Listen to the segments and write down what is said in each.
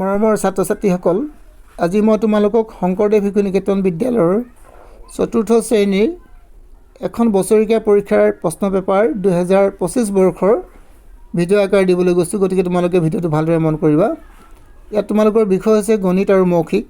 মৰমৰ ছাত্ৰ ছাত্ৰীসকল, আজি মই তোমালোকক শংকৰদেৱ শিশু নিকেতন বিদ্যালয়ৰ চতুৰ্থ শ্ৰেণীৰ এখন বছৰীয়া পৰীক্ষাৰ প্ৰশ্ন পেপাৰ 2025 বৰ্ষৰ ভিডিঅ' আকাৰ দিবলৈ গৈছোঁ। গতিকে তোমালোকে ভিডিঅ'টো ভালদৰে মন কৰিবা। ইয়াত তোমালোকৰ বিষয় হৈছে গণিত আৰু মৌখিক।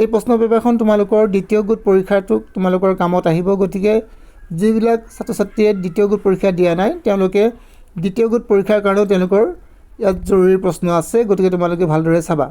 এই প্ৰশ্ন পেপাৰখন তোমালোকৰ দ্বিতীয় গোট পৰীক্ষাটোক তোমালোকৰ কামত আহিব। গতিকে যিবিলাক ছাত্ৰ ছাত্ৰীয়ে দ্বিতীয় গোট পৰীক্ষা দিয়া নাই তেওঁলোকে দ্বিতীয় গোট পৰীক্ষাৰ কাৰণেও তেওঁলোকৰ ইয়াত জৰুৰী প্ৰশ্ন আছে। গতিকে তোমালোকে ভালদৰে চাবা।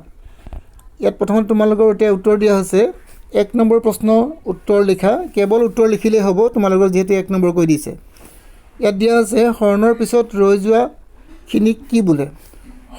ইয়াত প্ৰথমতে তোমালোকৰ এতিয়া উত্তৰ দিয়া হৈছে 1 নম্বৰ প্ৰশ্ন উত্তৰ লিখা। কেৱল উত্তৰ লিখিলেই হ'ব, তোমালোকৰ যিহেতু 1 নম্বৰ কৈ দিছে। ইয়াত দিয়া আছে হৰণৰ পিছত ৰৈ যোৱাখিনিক কি বোলে।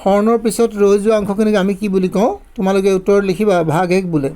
হৰণৰ পিছত ৰৈ যোৱা অংশখিনিক আমি কি বুলি কওঁ? তোমালোকে উত্তৰ লিখিবা ভাগশেষ বোলে,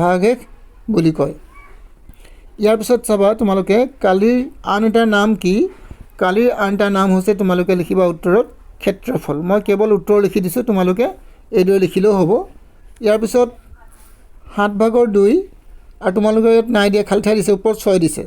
ভাগশেষ বুলি কয়। ইয়াৰ পিছত চাবা তোমালোকে কালিৰ আন এটা নাম কি? কালিৰ আন এটা নাম হৈছে তোমালোকে লিখিবা উত্তৰত ক্ষেত্ৰফল। মই কেৱল উত্তৰ লিখি দিছোঁ, তোমালোকে এইদৰে লিখিলেও হ'ব। ইয়াৰ পিছত 7/2 আৰু তোমালোকে ইয়াত নাই দিয়া, খালী ঠাই দিছে, ওপৰত 6 দিছে।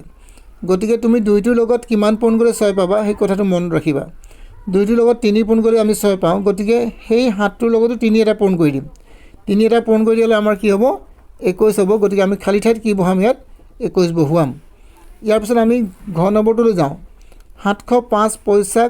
গতিকে তুমি 2টোৰ লগত কিমান পোন গ'লে 6 পাবা সেই কথাটো মনত ৰাখিবা। 2টোৰ লগত 3 পোন গ'লে আমি 6 পাওঁ। গতিকে সেই 7টোৰ লগতো 3 এটা পূৰণ কৰি দিম। 3 এটা পূৰণ কৰি দিলে আমাৰ কি হ'ব? 21 হ'ব। গতিকে আমি খালী ঠাইত কি বহাম? ইয়াত 21 বহুৱাম। ইয়াৰ পিছত আমি ঘ নম্বৰটোলৈ যাওঁ। 705 পইচা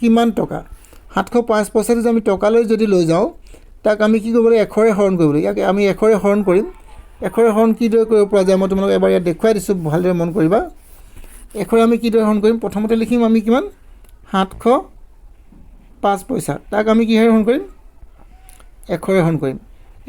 কিমান টকা? 705 পইচাটো যে আমি টকালৈ যদি লৈ যাওঁ, তাক আমি কি কৰিব লাগিব? 100ৰে হৰণ কৰিব লাগিব। ইয়াক আমি 100ৰে হৰণ কৰিম। 100ৰে হৰণ কিদৰে কৰিব পৰা যায় মই তোমালোকক এবাৰ ইয়াত দেখুৱাই দিছোঁ, ভালদৰে মন কৰিবা। 100ৰে আমি কিদৰে হৰণ কৰিম? প্ৰথমতে লিখিম আমি কিমান? 705 পইচা। তাক আমি কিহেৰে হৰণ কৰিম? 100ৰে হৰণ কৰিম।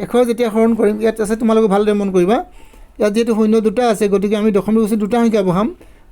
100 যেতিয়া হৰণ কৰিম, ইয়াত আছে তোমালোকে ভালদৰে মন কৰিবা। ইয়াত যিহেতু শূন্য দুটা আছে, গতিকে আমি দশমিক বস্তু দুটা সংখ্যা বহাম,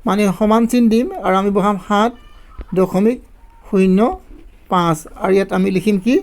মানে সমান চিন দিম আৰু আমি বহাম 7.05 আৰু ইয়াত আমি লিখিম কি?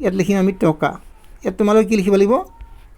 ইয়াত লিখিম আমি টকা। ইয়াত তোমালোকে কি লিখিব লাগিব?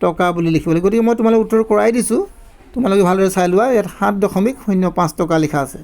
টকা বুলি লিখিব লাগিব। গতিকে মই তোমালোকক উত্তৰ কৰাই দিছোঁ, তোমালোকে ভালদৰে চাই লোৱা। ইয়াত 7.05 টকা লিখা আছে।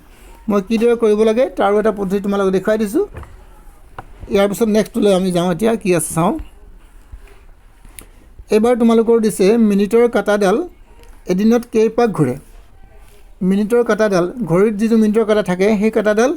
মই কিদৰে কৰিব লাগে তাৰো এটা পদ্ধতি তোমালোকক দেখুৱাই দিছোঁ। ইয়াৰ পিছত নেক্সটলৈ আমি যাওঁ। এতিয়া কি আছে চাওঁ। এইবাৰ তোমালোকৰ দিছে মিনিটৰ কাঁটাডাল এদিনত কেইপাক ঘূৰে? মিনিটৰ কাঁটাডাল, ঘড়ীত যিটো মিনিটৰ কাঁটা থাকে সেই কাঁটাডাল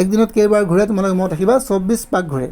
একদিনত কেইবাৰ ঘূৰে? তোমালোকে মনত ৰাখিবা 24 পাক ঘূৰে।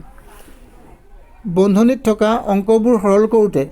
বন্ধনীত থকা অংকবোৰ সৰল কৰোঁতে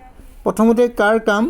প্ৰথমতে কাৰ কাম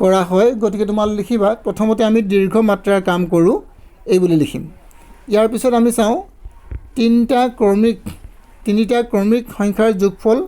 কৰা হয়? গতিকে তোমালোকে লিখিবা প্ৰথমতে আমি দীৰ্ঘ মাত্ৰাৰ কাম কৰোঁ, এই বুলি লিখিম। ইয়াৰ পিছত আমি চাওঁ তিনিটা ক্ৰমিক সংখ্যাৰ যোগফল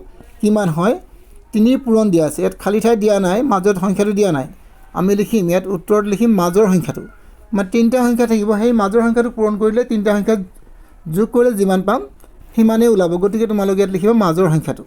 কিমান হয়? 3 পূৰণ দিয়া আছে। ইয়াত খালী ঠাই দিয়া নাই, মাজত সংখ্যাটো দিয়া নাই। আমি লিখিম ইয়াত উত্তৰত লিখিম মাজৰ সংখ্যাটো। মানে 3টা সংখ্যা থাকিব, সেই মাজৰ সংখ্যাটো পূৰণ কৰিলে 3টা সংখ্যা যোগ কৰিলে যিমান পাম সিমানেই ওলাব। গতিকে তোমালোকে ইয়াত লিখিবা মাজৰ সংখ্যাটো।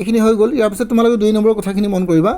এইখিনি হৈ গ'ল। ইয়াৰ পিছত তোমালোকে 2 নম্বৰ কথাখিনি মন কৰিবা।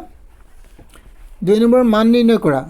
2 নম্বৰ মান নিৰ্ণয় কৰা।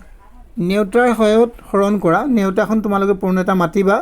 নেওতাৰ সহায়ত হৰণ কৰা। নেওতাখন তোমালোকে পূৰ্ণ এটা মাতিবা।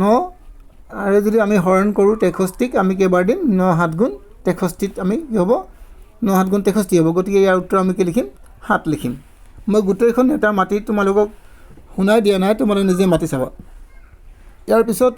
9 আৰু যদি আমি হৰণ কৰোঁ 63ক আমি কেইবাৰ দিম? 9 7 গুণ 63 আমি কি হ'ব? 9 7 গুণ 63 হ'ব। গতিকে ইয়াৰ উত্তৰ আমি কি লিখিম? 7 লিখিম। মই গোটেইখন নেওতাৰ মাতি তোমালোকক শুনাই দিয়া নাই, তোমালোকে নিজে মাতি চাবা। ইয়াৰ পিছত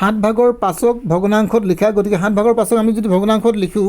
7/5ক ভগ্নাংশত লিখা। গতিকে 7/5ক আমি যদি ভগ্নাংশত লিখোঁ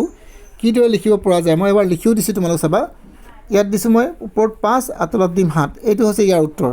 কিদৰে লিখিব পৰা যায় মই এবাৰ লিখিও দিছোঁ, তোমালোক চাবা। ইয়াত দিছোঁ মই ওপৰত 5 আৰু তলত দিম 7। এইটো হৈছে ইয়াৰ উত্তৰ।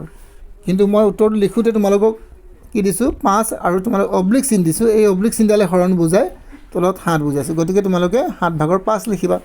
কিন্তু মই উত্তৰটো লিখোঁতে তোমালোকক কি দিছোঁ? 5 আৰু তোমালোক অব্লিক চিন দিছোঁ। এই অব্লিক চিনডালে হৰণ বুজায়, তলত 7 বুজাইছোঁ। গতিকে তোমালোকে 7/5 লিখিবা।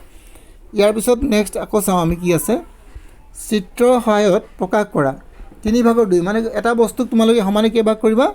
ইয়াৰ পিছত নেক্সট আকৌ চাওঁ আমি কি আছে। চিত্ৰৰ সহায়ত প্ৰকাশ কৰা। 3/2 মানে এটা বস্তুক তোমালোকে সমানে কেইভাগ কৰিবা?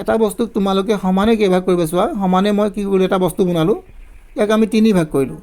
এটা বস্তুক তোমালোকে সমানে কেইভাগ কৰিবা? চোৱা, সমানে মই কি কৰিলোঁ? এটা বস্তু বনালোঁ, ইয়াক আমি 3 ভাগ কৰিলোঁ।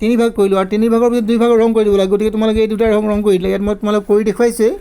3 ভাগ কৰিলোঁ আৰু 3 ভাগৰ পিছত 2 ভাগৰ ৰং কৰি দিব লাগে। গতিকে তোমালোকে এই দুটা ৰং কৰি দিলে। ইয়াত মই তোমালোক কৰি দেখুৱাইছোৱেই,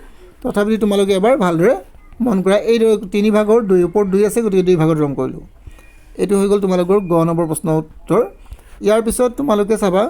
তথাপি তোমালোকে এবাৰ ভালদৰে মন কৰা। এইদৰে 3/2 ওপৰত 2 আছে, গতিকে 2 ভাগত ৰং কৰিলোঁ। এইটো হৈ গ'ল তোমালোকৰ গ নম্বৰ প্ৰশ্নৰ উত্তৰ। ইয়াৰ পিছত তোমালোকে চাবা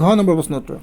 ঘ নম্বৰ প্ৰশ্নৰ উত্তৰ।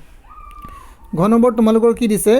ঘ নম্বৰ তোমালোকৰ কি দিছে?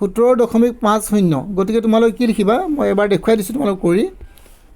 17.50। গতিকে তোমালোকে কি লিখিবা? মই এবাৰ দেখুৱাই দিছোঁ তোমালোক কৰি।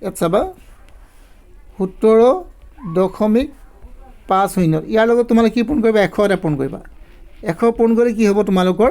ইয়াত চাবা 17.50। ইয়াৰ লগত তোমালোকে কি পূৰণ কৰিবা? 100 এটা পূৰণ কৰিবা। 100 পূৰণ কৰিলে কি হ'ব তোমালোকৰ?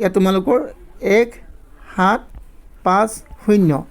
ইয়াত তোমালোকৰ 1750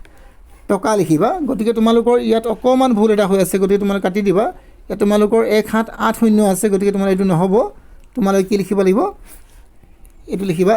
টকা লিখিবা। গতিকে তোমালোকৰ ইয়াত অকণমান ভুল এটা হৈ আছে, গতিকে তোমালোকে কাটি দিবা। ইয়াত তোমালোকৰ 1780 আছে, গতিকে তোমাৰ এইটো নহ'ব। তোমালোকে কি লিখিব লাগিব? এইটো লিখিবা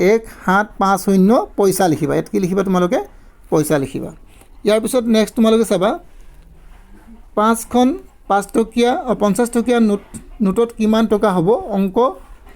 1750 পইচা লিখিবা। ইয়াত কি লিখিবা? তোমালোকে পইচা লিখিবা। ইয়াৰ পিছত নেক্সট তোমালোকে চাবা 5খন 5 টকীয়া 50 টকীয়া নোটত কিমান টকা হ'ব অংক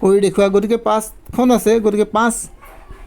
কৰি দেখুওৱা। গতিকে 5খন আছে, গতিকে 5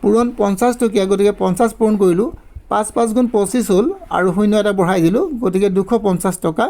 পূৰণ 50 টকীয়া, গতিকে 50 পূৰণ কৰিলোঁ, 5 5 গুণ 25 হ'ল আৰু শূন্য এটা বঢ়াই দিলোঁ, গতিকে 250 টকা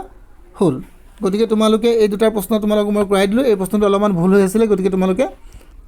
হ'ল। গতিকে তোমালোকে এই দুটা প্ৰশ্ন তোমালোকক মই কৰাই দিলোঁ। এই প্ৰশ্নটো অলপমান ভুল হৈ আছিলে, গতিকে তোমালোকে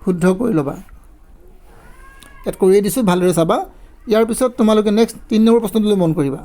শুদ্ধ কৰি ল'বা। ইয়াত কৰিয়ে দিছোঁ, ভালদৰে চাবা। ইয়াৰ পিছত তোমালোকে নেক্সট 3 নম্বৰ প্ৰশ্নটোলৈ মন কৰিবা।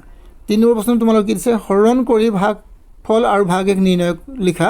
3 নম্বৰ প্ৰশ্নটো তোমালোকে কি দিছে, হৰণ কৰি ভাগফল আৰু ভাগশেষ নিৰ্ণয় লিখা।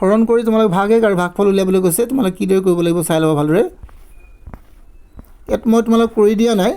হৰণ কৰি তোমালোকে ভাগশেষ আৰু ভাগফল উলিয়াবলৈ কৈছে। তোমালোকে কিদৰে কৰিব লাগিব চাই ল'বা ভালদৰে। ইয়াত মই তোমালোকক কৰি দিয়া নাই,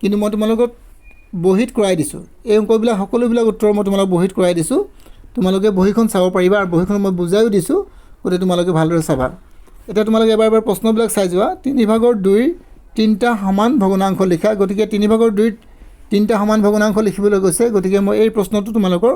কিন্তু মই তোমালোকক বহীত কৰাই দিছোঁ। এই অংকবিলাক সকলোবিলাক উত্তৰ মই তোমালোকক বহীত কৰাই দিছোঁ। তোমালোকে বহীখন চাব পাৰিবা আৰু বহীখন মই বুজাইও দিছোঁ, গতিকে তোমালোকে ভালদৰে চাবা। এতিয়া তোমালোকে এবাৰ প্ৰশ্নবিলাক চাই যোৱা। 3/2 তিনিটা সমান ভগ্নাংশ লিখা। গতিকে 3/2 তিনিটা সমান ভগ্নাংশ লিখিবলৈ গৈছে। গতিকে মই এই প্ৰশ্নটো তোমালোকৰ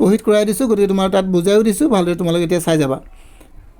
বহীত কৰাই দিছোঁ, গতিকে তোমালোক তাত বুজাইও দিছোঁ, ভালদৰে তোমালোকে এতিয়া চাই যাবা।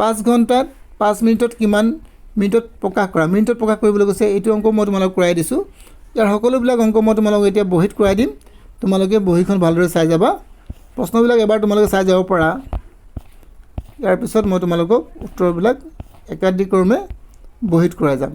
5 ঘণ্টাত 5 মিনিটত কিমান মিনিটত প্ৰকাশ কৰা, মিনিটত প্ৰকাশ কৰিবলৈ কৈছে। এইটো অংক মই তোমালোকক কৰাই দিছোঁ। ইয়াৰ সকলোবিলাক অংক মই তোমালোকক এতিয়া বহীত কৰাই দিম, তোমালোকে বহীখন ভালদৰে চাই যাবা। প্ৰশ্নবিলাক এবাৰ তোমালোকে চাই যাব পাৰা। ইয়াৰ পিছত মই তোমালোকক উত্তৰবিলাক একাদিক্ৰমে বহীত কৰাই যাম।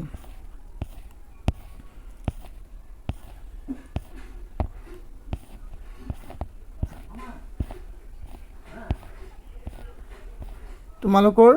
তোমালোকৰ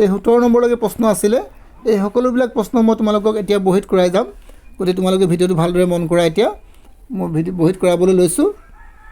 এই 17 নম্বৰলৈকে প্ৰশ্ন আছিলে। এই সকলোবিলাক প্ৰশ্ন মই তোমালোকক এতিয়া বহীত কৰাই যাম, গতিকে তোমালোকে ভিডিঅ'টো ভালদৰে মন কৰা। এতিয়া মই বহীত কৰাবলৈ লৈছোঁ,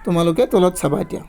তোমালোকে তলত চাবা। এতিয়া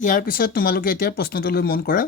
ইয়াৰ পিছত তোমালোকে এতিয়া প্ৰশ্নটোলৈ মন কৰা।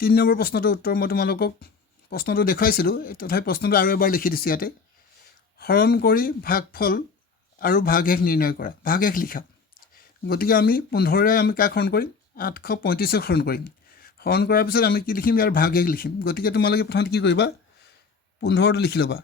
3 নম্বৰ প্ৰশ্নটোৰ উত্তৰ মই তোমালোকক প্ৰশ্নটো দেখুৱাইছিলোঁ, তথাপি প্ৰশ্নটো আৰু এবাৰ লিখি দিছোঁ ইয়াতে। হৰণ কৰি ভাগফল আৰু ভাগশেষ নিৰ্ণয় কৰা, ভাগশেষ লিখা। গতিকে আমি 15ৰে আমি কাক হৰণ কৰিম, 835ক হৰণ কৰিম। হৰণ কৰাৰ পিছত আমি কি লিখিম, ইয়াৰ ভাগশেষ লিখিম। গতিকে তোমালোকে প্ৰথমতে কি কৰিবা, 15টো লিখি ল'বা।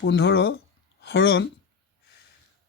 15 হৰণ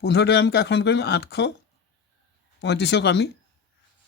15ৰে আমি কাক হৰণ কৰিম, 835ক আমি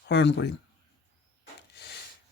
হৰণ কৰিম।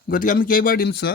গতিকে আমি কেইবাৰ দিম চোৱা,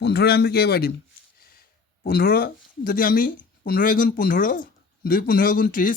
15ৰে আমি কেইবাৰ দিম, 15 যদি আমি 15 গুণ 15, 2 15 গুণ 30,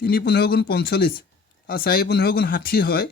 3 15 গুণ 45 আৰু 4 15 গুণ 60 হয়,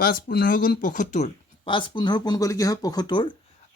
5 15 গুণ 75, 5 15 পূৰণ কৰিলে কি হয় 75,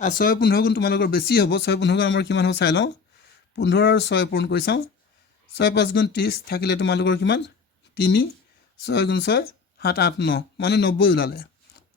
আৰু 6 15 গুণ তোমালোকৰ বেছি হ'ব। 6 15 গুণ আমাৰ কিমান হ'ব চাই লওঁ, 15 আৰু 6 পূৰণ কৰি চাওঁ, 6 5 গুণ 30 থাকিলে তোমালোকৰ কিমান 3, 6 গুণ 6 7 8 9, মানে 90 ওলালে।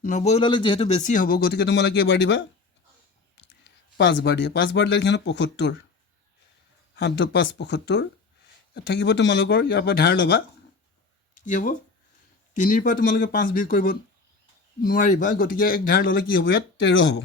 90 ওলালে যিহেতু বেছি হ'ব, গতিকে তোমালোকে এবাৰ দিবা, 5 বাৰ দিয়ে, 5 বাৰ দিলে কিমান 75, 7 5 75 থাকিব তোমালোকৰ। ইয়াৰ পৰা ধাৰ ল'বা, কি হ'ব 3ৰ পৰা তোমালোকে 5 বিয়োগ কৰিব নোৱাৰিবা, গতিকে এক ধাৰ ল'লে কি হ'ব, ইয়াত 13 হ'ব।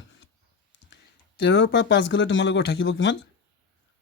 13ৰ পৰা 5 গ'লে তোমালোকৰ থাকিব কিমান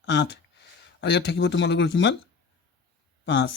8, আৰু ইয়াত থাকিব তোমালোকৰ কিমান 5।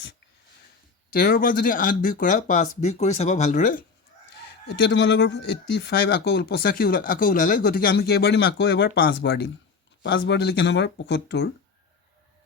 13ৰ পৰা যদি 8 বিয়োগ কৰা, 5 বিয়োগ কৰি চাবা ভালদৰে। এতিয়া তোমালোকৰ 85 আকৌ 85 আকৌ ওলালে, গতিকে আমি কেইবাৰ দিম, আকৌ এবাৰ 5 বাৰ দিম। 5 বাৰ দিলে কিমান হ'ব 75,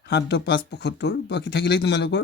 7 5 75, বাকী থাকিলে তোমালোকৰ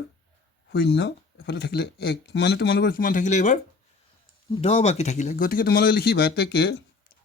0, এফালে থাকিলে 1, মানে তোমালোকৰ কিমান থাকিলে এইবাৰ 10 বাকী থাকিলে। গতিকে তোমালোকে লিখিবা, এতেকে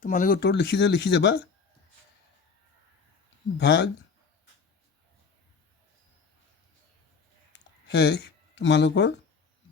তোমালোকে উত্তৰ লিখি যাবা, ভাগ শেষ তোমালোকৰ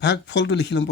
ভাগফলটো লিখি ল'ম।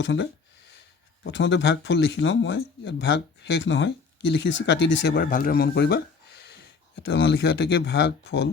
প্ৰথমতে ভাগফল লিখি লওঁ মই, ইয়াত ভাগ শেষ নহয়, কি লিখিছোঁ কাটি দিছে, এবাৰ ভালদৰে মন কৰিবা। এটা মই লিখা এতেকে ভাগফল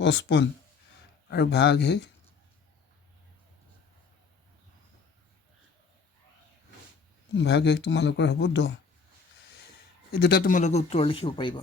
পঁচপন্ন আৰু ভাগশেষ তোমালোকৰ হ'ব 10। এই দুটা তোমালোকে উত্তৰ লিখিব পাৰিবা।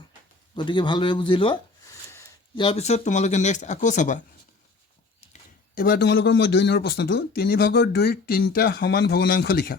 গতিকে ভালদৰে বুজি লোৱা। ইয়াৰ পিছত তোমালোকে নেক্সট আকৌ চাবা। এবাৰ তোমালোকৰ মই 2 নম্বৰ প্ৰশ্নটো, 3/2 তিনিটা সমান ভগ্নাংশ লিখা।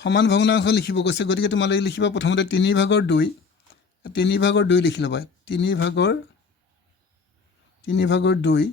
সমান ভগ্নাংশ লিখিব কৈছে, গতিকে তোমালোকে লিখিবা প্ৰথমতে 3/2 লিখি ল'বা। 3/2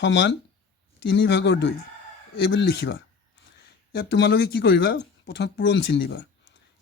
সমান 3/2 এইবুলি লিখিবা। ইয়াত তোমালোকে কি কৰিবা, প্ৰথম পূৰণ চিন দিবা।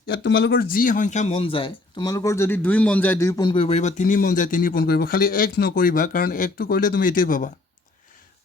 ইয়াত তোমালোকৰ যি সংখ্যা মন যায়, তোমালোকৰ যদি 2 মন যায় 2 পূৰণ কৰিব পাৰিবা, 3 মন যায় 3 পূৰণ কৰিব, খালি 1 নকৰিবা, কাৰণ 1টো কৰিলে তুমি এইটোৱে পাবা।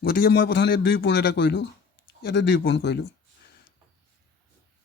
গতিকে মই প্ৰথমতে 2 পূৰণ এটা কৰিলোঁ, ইয়াতে 2 পূৰণ কৰিলোঁ।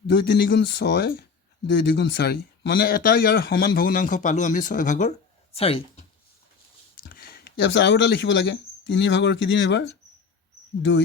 2 3 গুণ 6, 2 2 গুণ 4, মানে এটা ইয়াৰ সমান ভগ্নাংশ পালোঁ আমি 6/4। ইয়াৰ পিছত আৰু এটা লিখিব লাগে 3 ভাগৰ কি দিম এবাৰ 2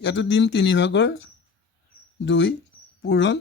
ইয়াতো দিম 3 ভাগৰ 2 পূৰণ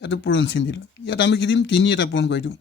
ইয়াতো পূৰণ চিন দিলোঁ ইয়াত আমি কি দিম 3 এটা পূৰণ কৰি দিওঁ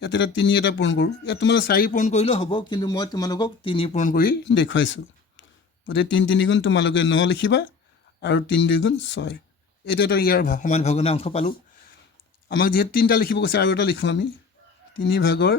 ইয়াত এটা 3 এটা পূৰণ কৰোঁ ইয়াত তোমালোকে 4 পূৰণ কৰিলেও হ'ব কিন্তু মই তোমালোকক 3 পূৰণ কৰি দেখুৱাইছোঁ গতিকে 3 3 গুণ তোমালোকে 9 লিখিবা আৰু 3 2 গুণ 6 এইটো এটা ইয়াৰ সমান ভগ্নাংশ পালোঁ আমাক যিহেতু 3টা লিখিব কৈছে আৰু এটা লিখোঁ আমি 3 ভাগৰ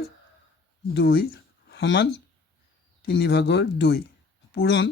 2 সমান 3 ভাগৰ 2 পূৰণ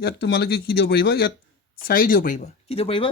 ইয়াত তোমালোকে কি দিব পাৰিবা ইয়াত 4 দিব পাৰিবা কি দিব পাৰিবা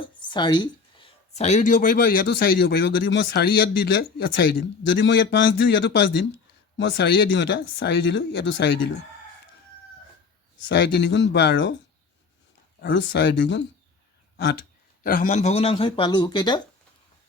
4 দিব পাৰিবা ইয়াতো 4 দিব পাৰিবা গতিকে মই 4 ইয়াত দিলে ইয়াত 4 দিম যদি মই ইয়াত 5 দিওঁ ইয়াতো 5 দিম মই 4 দিম এটা 4 দিলোঁ ইয়াতো 4 দিলোঁ 4 3 গুণ 12 আৰু 4 2 গুণ 8 ইয়াৰ সমান ভগ্নাংশ পালোঁ কেইটা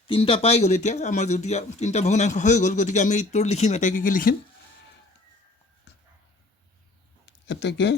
3টা পাই গ'ল এতিয়া আমাৰ যেতিয়া 3টা ভগ্নাংশ হৈ গ'ল গতিকে আমি এইটোৰ লিখিম এটাকে কি লিখিম এটাকে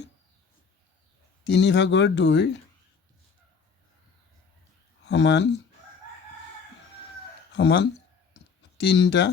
3 ভাগৰ 2 সমান 3টা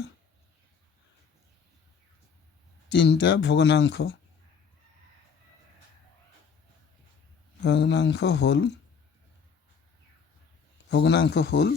ভগ্নাংশ হ'ল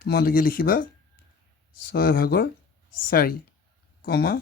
তোমালোকে লিখিবা 6 ভাগৰ 4 কমা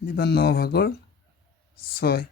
দিবা 9 ভাগৰ 6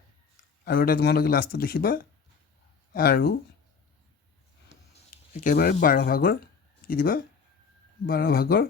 আৰু এটা তোমালোকে লাষ্টত লিখিবা আৰু একেবাৰে 12 ভাগৰ কি দিবা 12 ভাগৰ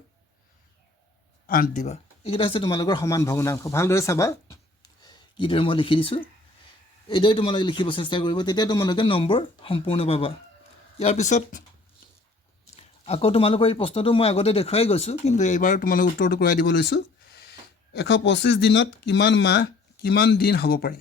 8 দিবা এইকেইটা হৈছে তোমালোকৰ সমান ভগ্নাংশ ভালদৰে চাবা কিদৰে মই লিখি দিছোঁ এইদৰে তোমালোকে লিখিব চেষ্টা কৰিব তেতিয়া তোমালোকে নম্বৰ সম্পূৰ্ণ পাবা ইয়াৰ পিছত আকৌ তোমালোকৰ এই প্ৰশ্নটো মই আগতে দেখুৱাই গৈছোঁ কিন্তু এইবাৰ তোমালোক উত্তৰটো কৰাই দিব লৈছোঁ 125 দিনত কিমান মাহ কিমান দিন হ'ব পাৰে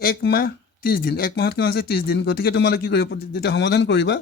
1 মাহ 30 দিন 1 মাহত কিমান আছে 30 দিন গতিকে তোমালোকে কি কৰিব যেতিয়া সমাধান কৰিবা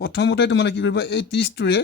প্ৰথমতে তোমালোকে কি কৰিবা এই 30টোৰে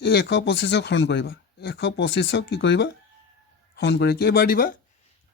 এই 125ক হৰণ কৰিবা 125ক কি কৰিবা হৰণ কৰি কেইবাৰ দিবা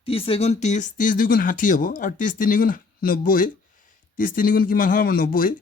30 এগুণ 30 30 2 গুণ 60 হ'ব আৰু 30 3 গুণ 90 30 3 গুণ কিমান হয় আমাৰ 90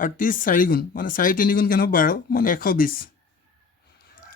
আৰু 30 4 গুণ মানে 4 3 গুণ কিমান হ'ব 12 মানে 120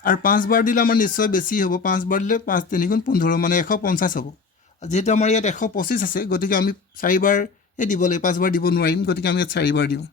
আৰু 5 বাৰ দিলে আমাৰ নিশ্চয় বেছি হ'ব 5 বাৰ দিলে 5 3 গুণ 15 মানে 150 হ'ব যেহেতু আমাৰ ইয়াত 125 আছে গতিকে আমি 4 বাৰ দিব লাগিব 5 বাৰ দিব নোৱাৰিম গতিকে আমি ইয়াত 4 বাৰ দিওঁ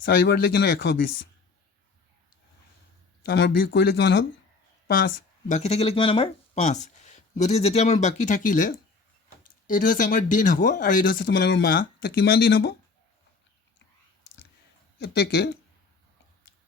4 বাৰ দিলে কিমান 120 আমাৰ বিয়োগ কৰিলে কিমান হ'ল 5 বাকী থাকিলে কিমান আমাৰ 5 গতিকে যেতিয়া আমাৰ বাকী থাকিলে এইটো হৈছে আমাৰ দিন হ'ব আৰু এইটো হৈছে তোমালোকৰ মাহ তা কিমান দিন হ'ব এতেকে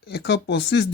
125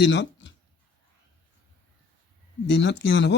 দিনত কিমান হ'ব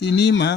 3 মাহ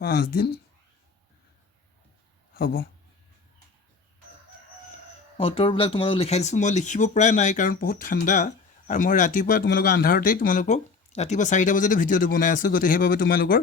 5 দিন হ'ব উত্তৰবিলাক তোমালোকক লিখাই দিছোঁ মই লিখিব প্ৰায় নাই কাৰণ বহুত ঠাণ্ডা আৰু মই ৰাতিপুৱা তোমালোকৰ আন্ধাৰতেই তোমালোকক ৰাতিপুৱা 4টা বজাতে ভিডিঅ'টো বনাই আছোঁ গতিকে সেইবাবে তোমালোকৰ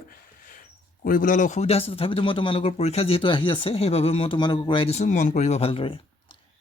কৰিবলৈ অলপ অসুবিধা আছে তথাপিতো মই তোমালোকৰ পৰীক্ষা যিহেতু আহি আছে সেইবাবে মই তোমালোকক কৰাই দিছোঁ মন কৰিব ভালদৰে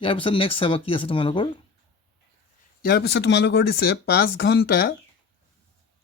ইয়াৰ পিছত নেক্সট চাবা কি আছে তোমালোকৰ ইয়াৰ পিছত তোমালোকৰ দিছে 5 ঘণ্টা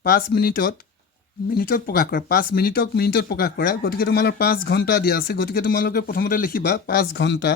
5 মিনিটত প্ৰকাশ কৰা 5 মিনিটক মিনিটত প্ৰকাশ কৰা গতিকে তোমালোকৰ 5 ঘণ্টা দিয়া আছে গতিকে তোমালোকে প্ৰথমতে লিখিবা 5 ঘণ্টা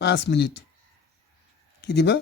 5 মিনিট কি দিবা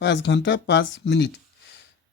5 ঘণ্টা 5 মিনিট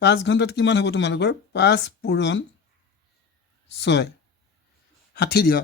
5 ঘণ্টাত কিমান হ'ব তোমালোকৰ 5 পূৰণ 6 60 দিবা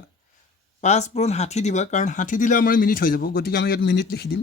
5 পূৰণ 60 দিবা কাৰণ 60 দিলে আমাৰ মিনিট হৈ যাব গতিকে আমি ইয়াত মিনিট লিখি দিম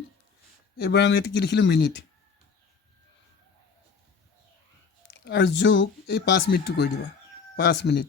এবাৰ আমি ইয়াত কি লিখিলোঁ মিনিট আৰু যোগ এই 5 মিনিটটো কৰি দিবা 5 মিনিট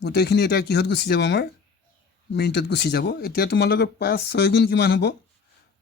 গোটেইখিনি এটা কিহত গুচি যাব আমাৰ মিনিটত গুচি যাব এতিয়া তোমালোকৰ 5 6 গুণ কিমান হ'ব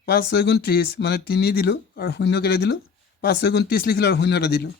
5 6 গুণ 30 মানে 3 দিলোঁ আৰু শূন্য কেইটা দিলোঁ 5 6 গুণ 30 লিখিলোঁ আৰু শূন্য এটা দিলোঁ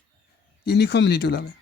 300 মিনিট ওলালে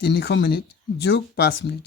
300 মিনিট যোগ 5 মিনিট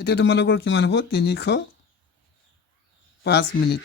এতিয়া তোমালোকৰ কিমান হ'ব 305 মিনিট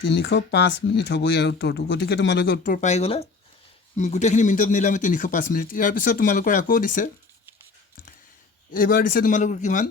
305 মিনিট হ'ব ইয়াৰ উত্তৰটো গতিকে তোমালোকে উত্তৰ পাই গ'লা গোটেইখিনি মিনিটত নিলে আমি 305 মিনিট ইয়াৰ পিছত তোমালোকৰ আকৌ দিছে এইবাৰ দিছে তোমালোকৰ কিমান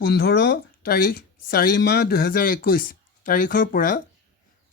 15 তাৰিখ 4 মাহ 2021 তাৰিখৰ পৰা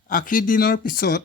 80 দিনৰ পিছত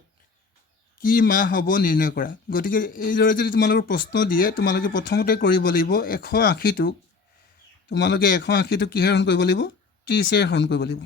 কি মাহ হ'ব নিৰ্ণয় কৰা গতিকে এইদৰে যদি তোমালোকৰ প্ৰশ্ন দিয়ে তোমালোকে প্ৰথমতে কৰিব লাগিব 180টোক তোমালোকে 180টো কিহে হৰণ কৰিব লাগিব 30 হৰণ কৰিব লাগিব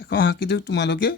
180টো তোমালোকে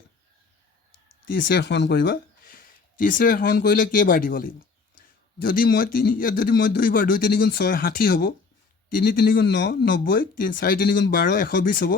30 হৰণ কৰিবা 30 হৰণ কৰিলে কেইবাৰ দিব লাগিব যদি মই 2 বাৰ 2 3 গুণ 6 60 হ'ব 3 3 গুণ 9 90 4 3 গুণ 12 120 হ'ব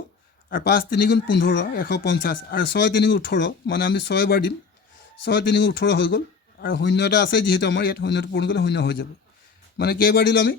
আৰু 5 3 গুণ 15 150 আৰু 6 3 গুণ 18 মানে আমি 6 বাৰ দিম 6 3 গুণ 18 হৈ গ'ল আৰু শূন্য এটা আছে যেহেতু আমাৰ ইয়াত শূন্যটো পূৰণ কৰিলে শূন্য হৈ যাব মানে কেইবাৰ দিলোঁ আমি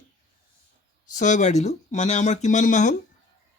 6 বাৰ দিলোঁ মানে আমাৰ কিমান মাহ হ'ল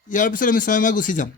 ইয়াৰ পিছত আমি 6 মাহ গুচি যাম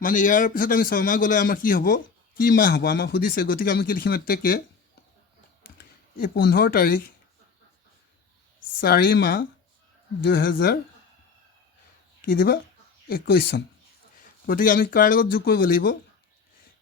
মানে ইয়াৰ পিছত আমি 6 মাহ গ'লে আমাৰ কি হ'ব কি মাহ হ'ব আমাক সুধিছে গতিকে আমি কি লিখিম এতেকে এই 15 তাৰিখ 4 মাহ 2000 কি দিবা 21 চন গতিকে আমি কাৰ লগত যোগ কৰিব লাগিব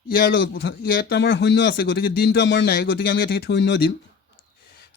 ইয়াৰ লগত প্ৰথম ইয়াত আমাৰ শূন্য আছে গতিকে দিনটো আমাৰ নাই গতিকে আমি ইয়াত শূন্য দিম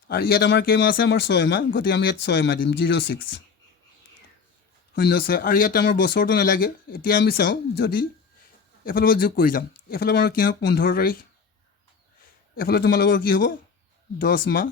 আৰু ইয়াত আমাৰ কেইমাহ আছে আমাৰ 6 মাহ গতিকে আমি ইয়াত 6 মাহ দিম 06 শূন্য 6 আৰু ইয়াত আমাৰ বছৰটো নালাগে এতিয়া আমি চাওঁ যদি এফালে যোগ কৰি যাম এফালে আমাৰ কি হ'ব 15 তাৰিখ এফালে তোমালোকৰ কি হ'ব 10 মাহ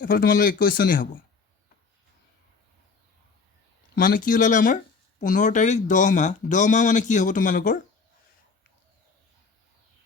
এফালে তোমালোকৰ 21 চনেই হ'ব মানে কি ওলালে আমাৰ 15 তাৰিখ 10 মাহ মানে কি হ'ব তোমালোকৰ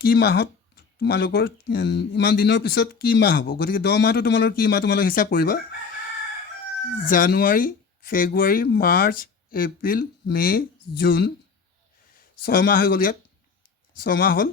কি মাহত তোমালোকৰ ইমান দিনৰ পিছত কি মাহ হ'ব গতিকে 10 মাহটো তোমালোকৰ কি মাহ তোমালোকে হিচাপ কৰিবা জানুৱাৰী ফেব্ৰুৱাৰী মাৰ্চ এপ্ৰিল মে জুন 6 মাহ হৈ গ'ল ইয়াত 6 মাহ হ'ল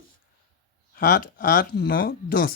7 8 9 10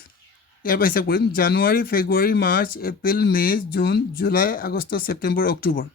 ইয়াৰ পৰা হিচাপ কৰিম জানুৱাৰী ফেব্ৰুৱাৰী মাৰ্চ এপ্ৰিল মে জুন জুলাই আগষ্ট ছেপ্টেম্বৰ অক্টোবৰ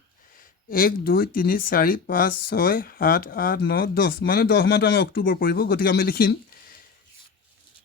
1 2 3 4 5 6 7 8 9 10 মানে 10 মাহটো আমাৰ অক্টোবৰ পৰিব গতিকে আমি লিখিম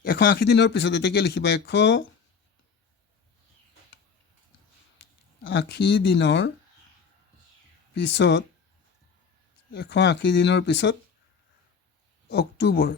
180 দিনৰ পিছত এতেকে লিখিবা 180 দিনৰ পিছত 180 দিনৰ পিছত অক্টোবৰ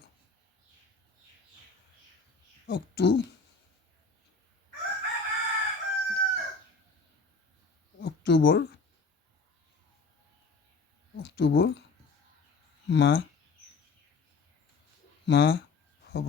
মাহ হ'ব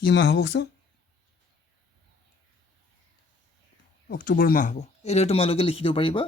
কি মাহ হ'ব কৈছে অক্টোবৰ মাহ হ'ব এইদৰে তোমালোকে লিখি দিব পাৰিবা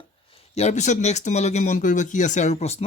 ইয়াৰ পিছত নেক্সট তোমালোকে মন কৰিবা কি আছে আৰু প্ৰশ্ন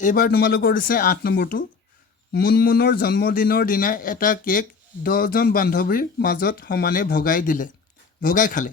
এইবাৰ তোমালোকৰ দিছে 8 নম্বৰটো মুনমুনৰ জন্মদিনৰ দিনা এটা কেক 10 জন বান্ধৱীৰ মাজত সমানে ভগাই খালে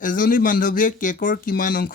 এজনী বান্ধৱীয়ে কেকৰ কিমান অংশ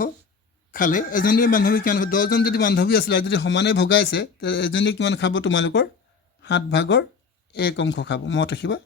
খালে এজনী বান্ধৱী কিমান 10 জন যদি বান্ধৱী আছিল আৰু যদি সমানে ভগাইছে তে এজনী কিমান খাব তোমালোকৰ 7 ভাগৰ 1 অংশ খাব মনত ৰাখিবা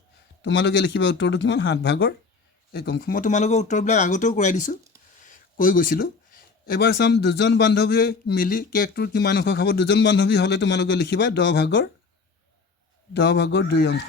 তোমালোকে লিখিবা উত্তৰটো কিমান 7 ভাগৰ 1 অংশ মই তোমালোকৰ উত্তৰবিলাক আগতেও কৰাই দিছোঁ কৈ গৈছিলোঁ এবাৰ চাম দুজন বান্ধৱীয়ে মিলি কেকটোৰ কিমান অংশ খাব দুজন বান্ধৱী হ'লে তোমালোকে লিখিবা 10 ভাগৰ 2 অংশ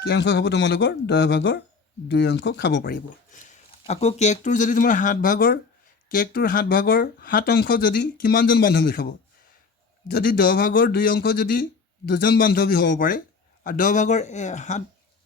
কি অংশ খাব তোমালোকৰ 10 ভাগৰ 2 অংশ খাব পাৰিব আকৌ কেকটোৰ যদি তোমাৰ 7 ভাগৰ 7 অংশ যদি কিমানজন বান্ধৱী খাব যদি 10 ভাগৰ 2 অংশ যদি দুজন বান্ধৱী হ'ব পাৰে আৰু 10 ভাগৰ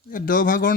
10 ভাগৰ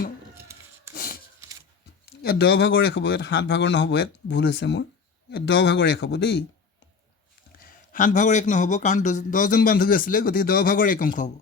1 হ'ব ইয়াত 7 ভাগৰ নহ'ব ইয়াত ভুল হৈছে মোৰ 10 ভাগৰ 1 হ'ব দেই 7 ভাগৰ 1 নহ'ব কাৰণ 10 জন বান্ধৱী আছিলে গতিকে 10 ভাগৰ 1 অংশ হ'ব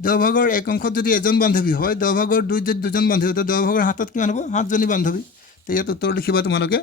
10 ভাগৰ 1 অংশত যদি এজন বান্ধৱী হয় 10 ভাগৰ 2 যদি দুজন বান্ধৱী তো 10 ভাগৰ 7ত কিমান হ'ব 7 জনী বান্ধৱী তো ইয়াত উত্তৰ লিখিবা তোমালোকে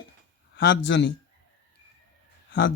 7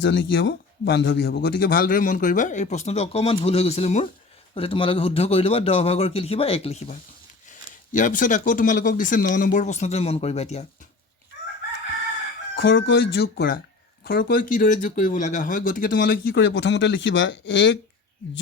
জনী কি হ'ব বান্ধৱী হ'ব গতিকে ভালদৰে মন কৰিবা এই প্ৰশ্নটো অকমান ভুল হৈ গৈছিল মোৰ গতিকে তোমালোকে শুদ্ধ কৰি ল'বা 10 ভাগৰ কি লিখিবা 1 লিখিবা ইয়াৰ পিছত আকৌ তোমালোকক দিছে 9 নম্বৰ প্ৰশ্নটো মন কৰিবা এতিয়া খৰকৈ যোগ কৰা খৰকৈ কিদৰে যোগ কৰিব লগা হয় গতিকে তোমালোকে কি কৰে প্ৰথমতে লিখিবা 1 +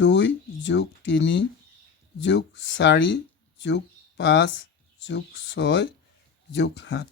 2 + 3 + 4 + 5 + 6 + 7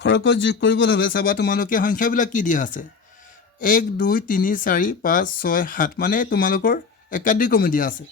খৰকৈ যোগ কৰিবলৈ হ'লে চাবা তোমালোকে সংখ্যাবিলাক কি দিয়া আছে 1 2 3 4 5 6 7 মানে তোমালোকৰ একাধিক্ৰমে দিয়া আছে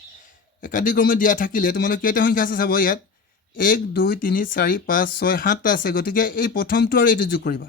একাধিক্ৰমে দিয়া থাকিলে তোমালোকে কেইটা সংখ্যা আছে চাবা ইয়াত 1 2 3 4 5 6 7টা আছে গতিকে এই প্ৰথমটো আৰু এইটো যোগ কৰিবা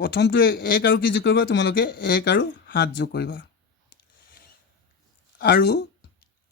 প্ৰথমটো 1 আৰু কি যোগ কৰিবা তোমালোকে 1 আৰু 7 যোগ কৰিবা আৰু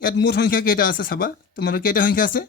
ইয়াত মুঠ সংখ্যা কেইটা আছে চাবা তোমালোকে কেইটা সংখ্যা আছে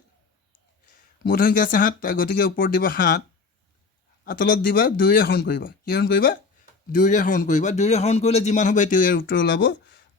মুঠ সংখ্যা আছে 7টা গতিকে ওপৰত দিবা 7 আতলত দিবা 2 ৰে হৰণ কৰিবা কি হৰণ কৰিবা 2 ৰে হৰণ কৰিবা 2 ৰে হৰণ কৰিলে যিমান হ'ব এটো ইয়াৰ উত্তৰ ওলাব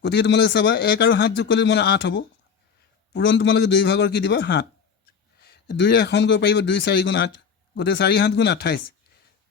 গতিকে তোমালোকে চাবা 1 আৰু 7 যোগ কৰিলে মানে 8 হ'ব পূৰণ তোমালোকে 2 ভাগৰ কি দিবা 7 2 ৰে হৰণ কৰিব পাৰিবা 2 4 × 8 গতিকে 4 7 × 28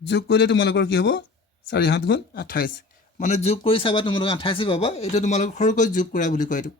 যোগ কৰিলে তোমালোকৰ কি হ'ব 4 7 গুণ 28 মানে যোগ কৰি চাবা তোমালোকে 28 পাবা এইটো তোমালোকে সৰুকৈ যোগ কৰা বুলি কয় এইটো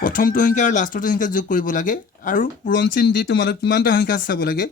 প্ৰথমটো সংখ্যা আৰু লাষ্টৰটো সংখ্যা যোগ কৰিব লাগে আৰু পূৰণ চিন দি তোমালোকে কিমানটা সংখ্যা চাব লাগে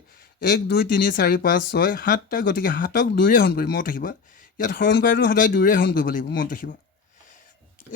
1 2 3 4 5 6 7টা গতিকে 7ক 2ৰে হৰণ কৰি মনত ৰাখিবা ইয়াত হৰণ কৰাটো সদায় 2ৰে হৰণ কৰিব লাগিব মনত ৰাখিবা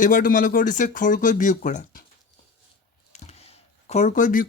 এইবাৰ তোমালোকৰ দিছে খৰকৈ বিয়োগ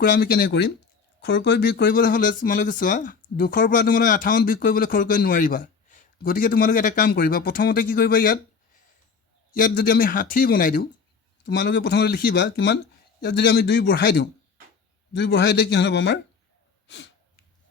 কৰা আমি কেনে কৰিম খৰকৈ বিয়োগ কৰিবলৈ হ'লে তোমালোকে চোৱা 200ৰ পৰা তোমালোকে 58 বিয়োগ কৰিবলৈ খৰকৈ নোৱাৰিবা গতিকে তোমালোকে এটা কাম কৰিবা প্ৰথমতে কি কৰিবা ইয়াত যদি আমি 60 বনাই দিওঁ তোমালোকে প্ৰথমতে লিখিবা কিমান ইয়াত যদি আমি 2 বঢ়াই দিওঁ 2 বঢ়াই দিলে কি হ'ব আমাৰ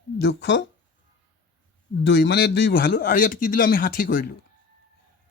202 মানে 2 বঢ়ালো আৰু ইয়াত কি দিলো আমি 60 কৰিলো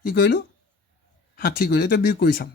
কি কৰিলো 60 কৰিলো এটা বিয়োগ কৰি চাম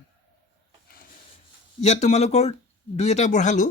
ইয়াত তোমালোকৰ 2 এটা বঢ়ালো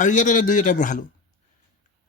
আৰু ইয়াত এটা 2 এটা বঢ়ালো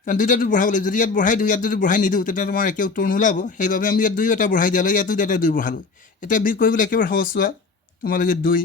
কাৰণ দুইটাটো বঢ়াব লাগিব যদি ইয়াত বঢ়াই দিওঁ ইয়াত যদি বঢ়াই নিদিওঁ তেতিয়া তোমাৰ একে উত্তৰ নোলাব সেইবাবে আমি ইয়াত 2 এটা বঢ়াই দিয়ালে ইয়াতো এটা 2 বঢ়ালো এতিয়া বিয়োগ কৰিবলৈ একেবাৰে সহজ চোৱা তোমালোকে 2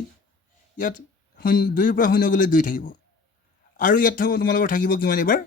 ইয়াত 2ৰ পৰা 0 গ'লে 2 থাকিব আৰু ইয়াত তোমালোকৰ থাকিব কিমান এবাৰ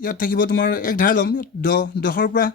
ইয়াত থাকিব তোমাৰ এক ধাৰ ল'ম 10ৰ পৰা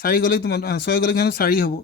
4 গ'লে তোমাৰ 6 গ'লে কিমান 4 হ'ব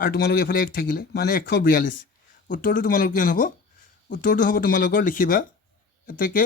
আৰু তোমালোকে এফালে 1 থাকিলে মানে 142 উত্তৰটো তোমালোকৰ কিমান হ'ব উত্তৰটো হ'ব তোমালোকৰ লিখিবা এতেকে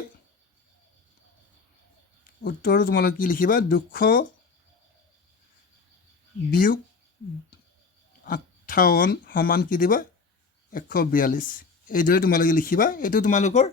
উত্তৰটো তোমালোকে কি লিখিবা 200 বিয়োগ 58 সমান কি দিবা 142 এইদৰে তোমালোকে লিখিবা এইটো তোমালোকৰ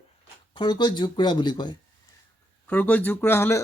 খৰকৈ যোগ কৰা বুলি কয় খৰকৈ যোগ কৰা হ'লে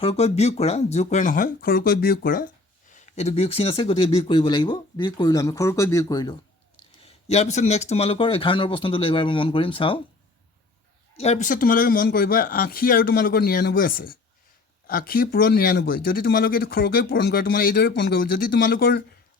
খৰকৈ বিয়োগ কৰা যোগ কৰা নহয় খৰকৈ বিয়োগ কৰা এইটো বিয়োগ চিন আছে গতিকে বিয়োগ কৰিব লাগিব বিয়োগ কৰিলোঁ আমি খৰকৈ বিয়োগ কৰিলোঁ ইয়াৰ পিছত নেক্সট তোমালোকৰ 11 নম্বৰ প্ৰশ্নটো এবাৰ মন কৰিম চাওঁ ইয়াৰ পিছত তোমালোকে মন কৰিবা 80 আৰু তোমালোকৰ 99 আছে 80 পূৰণ 99 যদি তোমালোকে এইটো খৰকৈ পূৰণ কৰা তোমালোকে এইদৰে পূৰণ কৰিব যদি তোমালোকৰ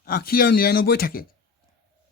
80 আৰু 99 থাকে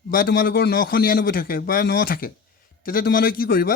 বা তোমালোকৰ 999 থাকে বা 9 থাকে তেতিয়া তোমালোকে কি কৰিবা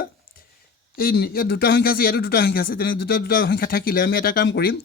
এই ইয়াত দুটা সংখ্যা আছে ইয়াতো দুটা সংখ্যা আছে তেনে দুটা সংখ্যা থাকিলে আমি এটা কাম কৰিম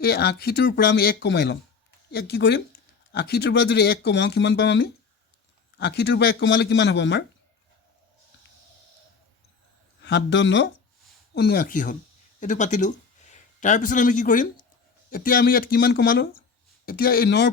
এই 80টোৰ পৰা আমি 1 কমাই ল'ম ইয়াক কি কৰিম 80টোৰ পৰা যদি 1 কমাওঁ কিমান পাম আমি 80টোৰ পৰা 1 কমালে কিমান হ'ব আমাৰ 7 9 79 হ'ল এইটো পাতিলোঁ তাৰপিছত আমি কি কৰিম এতিয়া আমি ইয়াত কিমান কমালোঁ এতিয়া এই 9ৰ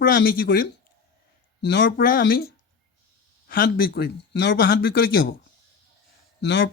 পৰা আমি কি কৰিম 9ৰ পৰা আমি 7 বিয়োগ কৰিম 9ৰ পৰা 7 বিয়োগ কৰিলে কি হ'ব 9ৰ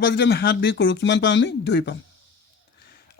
পৰা যদি আমি 7 বিয়োগ কৰোঁ কিমান পাম আমি 2 পাম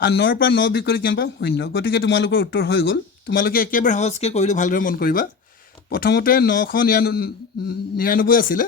আৰু 9ৰ পৰা 9 বিয়োগ কৰিলে কিমান পাম 0 গতিকে তোমালোকৰ উত্তৰ হৈ গ'ল তোমালোকে একেবাৰে সহজকৈ কৰিলে ভালদৰে মন কৰিবা প্ৰথমতে 999 আছিলে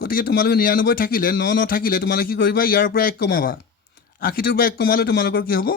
গতিকে তোমালোকে 99 থাকিলে 9 নাথাকিলে তোমালোকে কি কৰিবা ইয়াৰ পৰা 1 কমাবা 80টোৰ পৰা 1 কমালে তোমালোকৰ কি হ'ব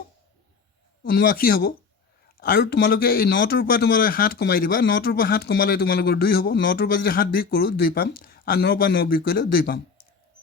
79 হ'ব আৰু তোমালোকে এই 9টোৰ পৰা তোমালোকে 7 কমাই দিবা 9টোৰ পৰা 7 কমালে তোমালোকৰ 2 হ'ব 9টোৰ পৰা যদি 7 বিয়োগ কৰোঁ 2 পাম আৰু 9ৰ পৰা 9 বিয়োগ কৰিলে 2 পাম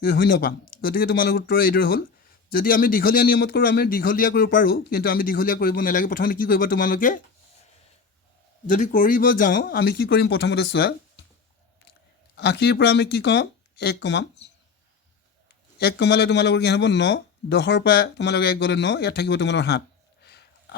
0 পাম গতিকে তোমালোকৰ উত্তৰ এইদৰে হ'ল যদি আমি দীঘলীয়া নিয়মত কৰোঁ আমি দীঘলীয়া কৰিব পাৰোঁ কিন্তু আমি দীঘলীয়া কৰিব নালাগে প্ৰথমতে কি কৰিবা তোমালোকে যদি কৰিব যাওঁ আমি কি কৰিম প্ৰথমতে চোৱা 80ৰ পৰা আমি কি কমাম 1 কমাম 1 কমালে তোমালোকৰ কি হ'ব 9 10ৰ পৰা তোমালোকে 1 গ'লে 9 ইয়াত থাকিব তোমালোকৰ 7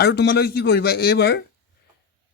আৰু তোমালোকে কি কৰিবা এইবাৰ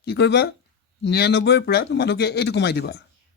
কি কৰিবা 99ৰ পৰা তোমালোকে এইটো কমাই দিবা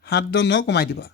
7 10 9 কমাই দিবা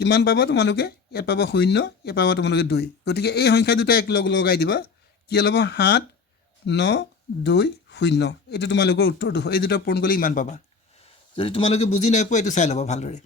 কিমান পাবা তোমালোকে ইয়াত পাবা 0 ইয়াত পাবা তোমালোকে 2 গতিকে এই সংখ্যা দুটা এক লগাই দিবা কি হ'ব 7 9 2 0 এইটো তোমালোকৰ উত্তৰটো এই দুটা পূৰণ কৰিলে ইমান পাবা যদি তোমালোকে বুজি নাই পোৱা এইটো চাই ল'বা ভালদৰে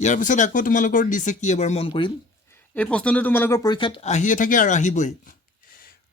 ইয়াৰ পিছত আকৌ তোমালোকৰ দিছে কি এবাৰ মন কৰিম এই প্ৰশ্নটো তোমালোকৰ পৰীক্ষাত আহিয়ে থাকে আৰু আহিবই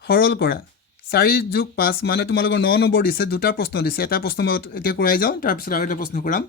সৰল কৰা 4 যোগ 5 মানে তোমালোকৰ 9 নম্বৰ দিছে দুটা প্ৰশ্ন দিছে এটা প্ৰশ্ন মই এতিয়া কৰাই যাওঁ তাৰপিছত আৰু এটা প্ৰশ্ন কৰাম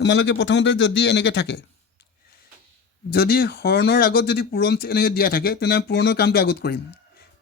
তোমালোকে প্ৰথমতে যদি এনেকৈ থাকে যদি হৰণৰ আগত যদি পূৰণ এনেকৈ দিয়া থাকে তেনে পূৰণৰ কামটো আগত কৰিম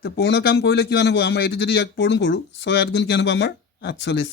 তো পূৰণৰ কাম কৰিলে কিমান হ'ব আমাৰ এইটো যদি ইয়াক পূৰণ কৰোঁ 6 8 গুণ কিমান হ'ব আমাৰ 48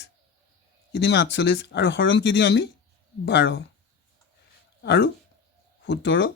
কি দিম 48 আৰু হৰণ কি দিম আমি 12 আৰু 17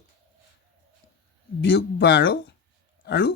বিয়োগ 12 আৰু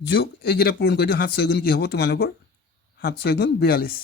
যোগ এইকেইটা পূৰণ কৰি দিওঁ 7 6 গুণ কি হ'ব তোমালোকৰ 7 6 গুণ 42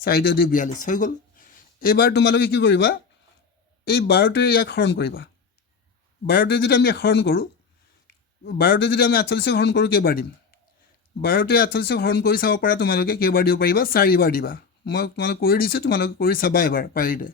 4 2 42 হৈ গ'ল এইবাৰ তোমালোকে কি কৰিবা এই 12টোৰে ইয়াক হৰণ কৰিবা 12টোৱে যদি আমি হৰণ কৰোঁ 12টোৱে যদি আমি 48ক হৰণ কৰোঁ কেইবাৰ দিম 12টোৱে 48ক হৰণ কৰি চাব পাৰা তোমালোকে কেইবাৰ দিব পাৰিবা 4 বাৰ দিবা মই তোমালোকে কৰি দিছোঁ তোমালোকে কৰি চাবা এবাৰ পাৰিলে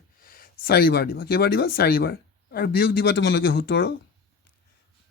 4 বাৰ দিবা কেইবাৰ দিবা 4 বাৰ আৰু বিয়োগ দিবা তোমালোকে 17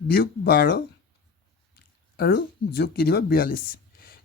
বিয়োগ 12 আৰু যোগ কি দিবা 42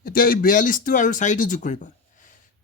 এতিয়া এই 42টো আৰু 4টো যোগ কৰিবা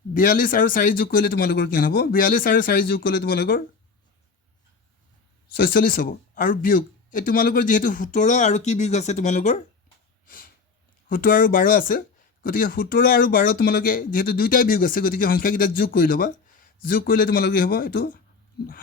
42 আৰু 4 যোগ কৰিলে তোমালোকৰ কিমান হ'ব 42 আৰু 4 যোগ কৰিলে তোমালোকৰ 46 হ'ব আৰু বিয়োগ এই তোমালোকৰ যেহেতু 17 আৰু কি বিয়োগ আছে তোমালোকৰ 17 আৰু 12 আছে গতিকে 17 আৰু 12 তোমালোকে যেহেতু দুইটাই বিয়োগ আছে গতিকে সংখ্যাকেইটা যোগ কৰি ল'বা যোগ কৰিলে তোমালোকৰ কি হ'ব এইটো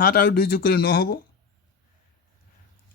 7 আৰু 2 যোগ কৰিলে 9 হ'ব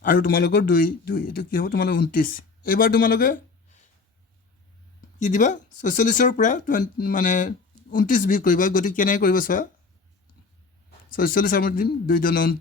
আৰু তোমালোকৰ 2 এইটো কি হ'ব তোমালোকৰ 29 এবাৰ তোমালোকে কি দিবা 46 ৰ পৰা মানে 29 বিয়োগ কৰিবা গতিকে কেনে কৰিব চোৱা 46 আমাৰ দিম 2 × 9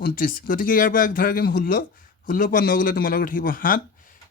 29 গতিকে ইয়াৰ পৰা ধৰা কিম 16 পৰা 9 গ'লে তোমালোকৰ থাকিব 7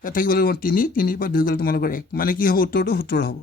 ইয়াত থাকিব লাগিব 3 পৰা 2 গ'লে তোমালোকৰ 1 মানে কি হ'ব উত্তৰটো 17 হ'ব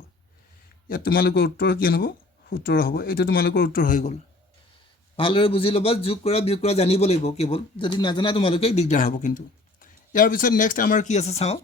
ইয়াত তোমালোকৰ উত্তৰ কি হ'ব 17 হ'ব এইটো তোমালোকৰ উত্তৰ হৈ গ'ল ভালদৰে বুজি ল'বা যোগ কৰা বিয়োগ কৰা জানিব লাগিব কেৱল যদি নাজানা তোমালোকে দিগদাৰ হ'ব কিন্তু ইয়াৰ পিছত নেক্সট আমাৰ কি আছে চাওঁ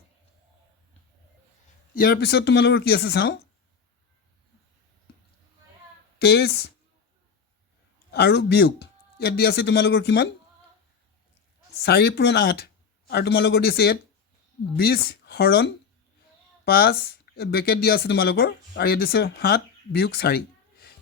ইয়াৰ পিছত তোমালোকৰ কি আছে চাওঁ 23 আৰু বিয়োগ ইয়াত দিয়া আছে তোমালোকৰ কিমান 4 পূৰণ 8 আৰু তোমালোকৰ দিছে ইয়াত 20 হৰণ 5 ব্ৰেকেট দিয়া আছে তোমালোকৰ আৰু ইয়াত দিছে 7 বিয়োগ 4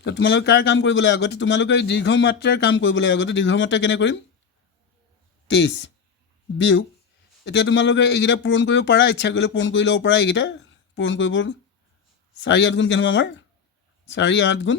তো তোমালোকে কাৰ কাম কৰিবলৈ আগতে তোমালোকে দীৰ্ঘ মাত্ৰাৰ কাম কৰিবলৈ আগতে দীৰ্ঘ মাত্ৰা কেনে কৰিম 23 বিয়োগ এতিয়া তোমালোকে এইকেইটা পূৰণ কৰিব পাৰা ইচ্ছা কৰিলে পূৰণ কৰি ল'ব পাৰা এইকেইটা পূৰণ কৰিব 4 8 গুণ কেনে হ'ব আমাৰ 4 8 গুণ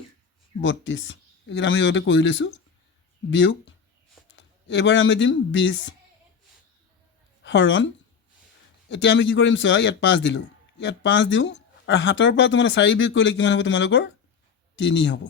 32 এইকেইটা আমি আগতে কৰি লৈছোঁ বিয়োগ এবাৰ আমি দিম 20 হৰণ এতিয়া আমি কি কৰিম চোৱা ইয়াত 5 দিলোঁ ইয়াত 5 দিওঁ আৰু 7 পৰা তোমালোকে 4 বিয়োগ কৰিলে কিমান হ'ব তোমালোকৰ 3 হ'ব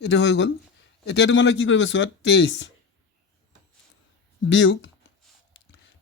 এইটো হৈ গ'ল এতিয়া তোমালোকে কি কৰিব চোৱা 23 বিয়োগ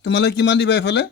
তোমালোকে কিমান দিবা এফালে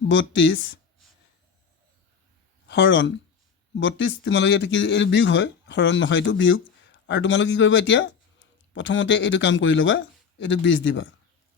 32 হৰণ 32 তোমালোকে ইয়াত কি এইটো বিয়োগ হয় হৰণ নহয় এইটো বিয়োগ আৰু তোমালোকে কি কৰিবা এতিয়া প্ৰথমতে এইটো কাম কৰি ল'বা এইটো 20 দিবা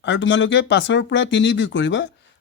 আৰু তোমালোকে 5 পৰা 3 বিয়োগ কৰিবা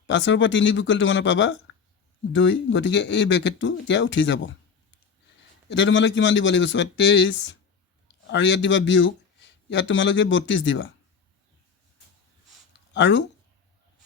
5 পৰা 3 বিয়োগ কৰিলে তোমালোকে পাবা 2 গতিকে এই ব্ৰেকেটটো এতিয়া উঠি যাব এতিয়া তোমালোকে কিমান দিব লাগিব চোৱা 23 আৰু ইয়াত দিবা বিয়োগ ইয়াত তোমালোকে 32 দিবা আৰু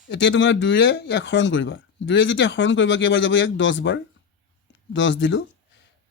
এতিয়া তোমাৰ 2ৰে ইয়াক হৰণ কৰিবা 2ৰে যেতিয়া হৰণ কৰিবা কেইবাৰ যাব ইয়াক 10 বাৰ 10 দিলোঁ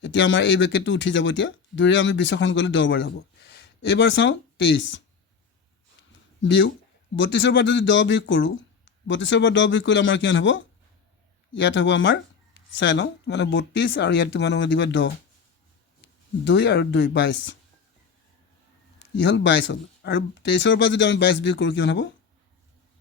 এতিয়া আমাৰ এই ব্ৰেকেটটো উঠি যাব এতিয়া 2ৰে আমি 20 হৰণ কৰিলে 10 বাৰ যাব এইবাৰ চাওঁ 23 বিয়োগ 32 পৰা যদি 10 বিয়োগ কৰোঁ 32 পৰা 10 বিয়োগ কৰিলে আমাৰ কিমান হ'ব ইয়াত হ'ব আমাৰ চাই লওঁ মানে 32 আৰু ইয়াত তোমালোকে দিবা 10 2 আৰু 2 22 ই হ'ল 22 হ'ল আৰু 23 পৰা যদি আমি 22 বিয়োগ কৰোঁ কিমান হ'ব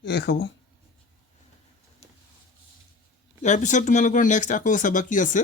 1 হ'ব ইয়াৰ পিছত তোমালোকৰ নেক্সট আকৌ চাবা কি আছে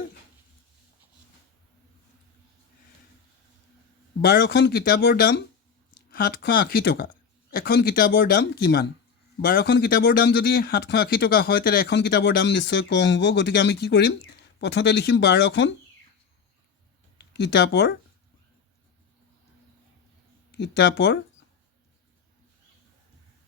12খন কিতাপৰ দাম 780 টকা এখন কিতাপৰ দাম কিমান 12খন কিতাপৰ দাম যদি 780 টকা হয় তেতিয়াহ'লে এখন কিতাপৰ দাম নিশ্চয় কম হ'ব গতিকে আমি কি কৰিম প্ৰথমতে লিখিম 12খন কিতাপৰ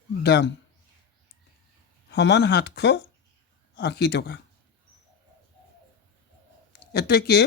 দাম সমান 780 টকা এতেকে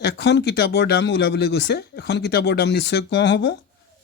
এখন কিতাপৰ দাম ওলাবলৈ গৈছে এখন কিতাপৰ দাম নিশ্চয় কম হ'ব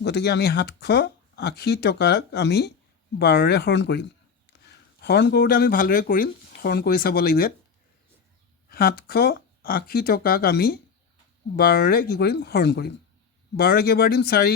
গতিকে আমি 780 টকাক আমি 12ৰে হৰণ কৰিম হৰণ কৰোঁতে আমি ভালদৰে কৰিম হৰণ কৰি চাব লাগিব 780 টকাক আমি 12ৰে কি কৰিম হৰণ কৰিম 12ৰে কেইবাৰ দিম 4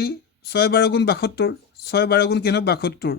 6 12 গুণ 72 6 12 গুণ কিমান 72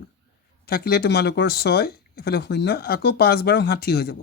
থাকিলে তোমালোকৰ 6 এফালে 0 আকৌ 5 বাৰ 60 হৈ যাব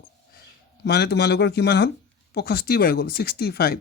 মানে তোমালোকৰ কিমান হ'ল 65 বাৰ গ'ল 65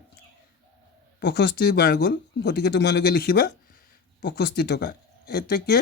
65 বাৰ গ'ল গতিকে তোমালোকে লিখিবা 65 টকা এতেকে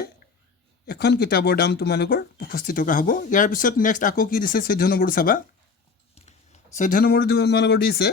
এখন কিতাপৰ দাম তোমালোকৰ 65 টকা হ'ব ইয়াৰ পিছত নেক্সট আকৌ কি দিছে 14 নম্বৰটো চাবা 14 নম্বৰটো তোমালোকৰ দিছে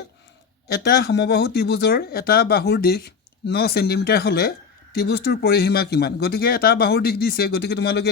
এটা সমবাহু ত্ৰিভুজৰ এটা বাহুৰ দিশ 9 সেন্টিমিটাৰ হ'লে ত্ৰিভুজটোৰ পৰিসীমা কিমান গতিকে এটা বাহুৰ দিশ দিছে গতিকে তোমালোকে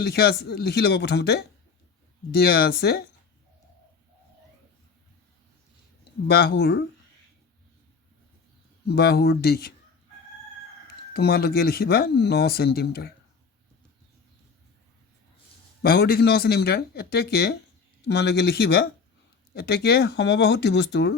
লিখি ল'বা প্ৰথমতে দিয়া আছে বাহুৰ দিশ তোমালোকে লিখিবা 9 সেন্টিমিটাৰ বাহুৰ দিশ 9 সেন্টিমিটাৰ এতেকে তোমালোকে লিখিবা এতেকে সমবাহু ত্ৰিভুজটোৰ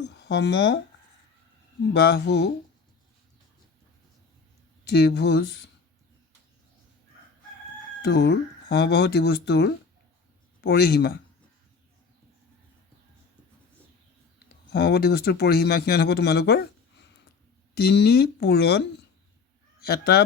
সমবাহু ত্ৰিভুজটোৰ পৰিসীমা সমৱৰ্তী বস্তুৰ পৰিসীমা কিমান হ'ব তোমালোকৰ 3 পূৰণ এটা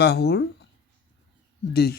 বাহুৰ দিশ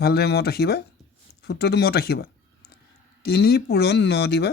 ভালদৰে মনত ৰাখিবা সূত্ৰটো মনত ৰাখিবা 3 পূৰণ 9 দিবা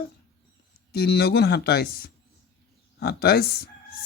3 9 গুণ 27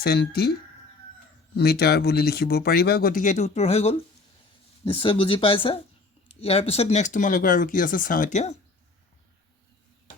চেণ্টিমিটাৰ বুলি লিখিব পাৰিবা গতিকে এইটো উত্তৰ হৈ গ'ল নিশ্চয় বুজি পাইছা ইয়াৰ পিছত নেক্সট তোমালোকৰ আৰু কি আছে চাওঁ এতিয়া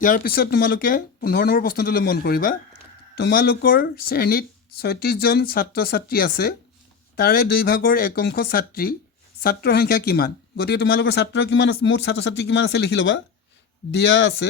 ইয়াৰ পিছত তোমালোকে 15 নম্বৰ প্ৰশ্নটোলৈ মন কৰিবা তোমালোকৰ শ্ৰেণীত 36 জন ছাত্ৰ ছাত্ৰী আছে তাৰে 2 ভাগৰ 1 অংশ ছাত্ৰৰ সংখ্যা কিমান গতিকে তোমালোকৰ ছাত্ৰ কিমান আছে মুঠ ছাত্ৰ ছাত্ৰী কিমান আছে লিখি ল'বা দিয়া আছে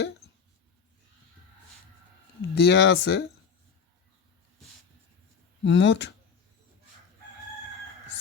মুঠ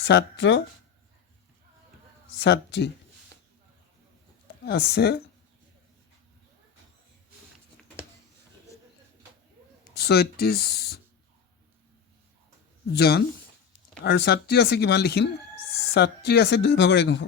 ছাত্ৰ ছাত্ৰী আছে 36 জন আৰু ছাত্ৰী আছে কিমান লিখিম ছাত্ৰী আছে 2 ভাগৰ 1 অংশ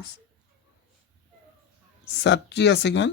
ছাত্ৰী আছে কিমান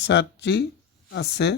ছাত্ৰী আছে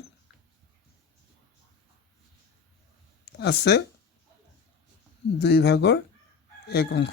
2 ভাগৰ 1 অংশ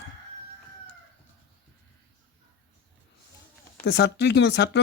তে ছাত্ৰ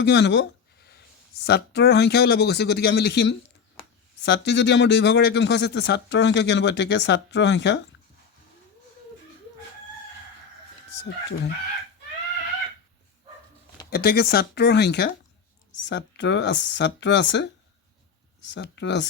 কিমান হ'ব ছাত্ৰৰ সংখ্যা ওলাব গৈছে গতিকে আমি লিখিম ছাত্ৰী যদি আমাৰ 2 ভাগৰ 1 অংশ আছে তে ছাত্ৰৰ সংখ্যা কিমান হ'ব এতেকে ছাত্ৰৰ সংখ্যা ছাত্ৰ আছে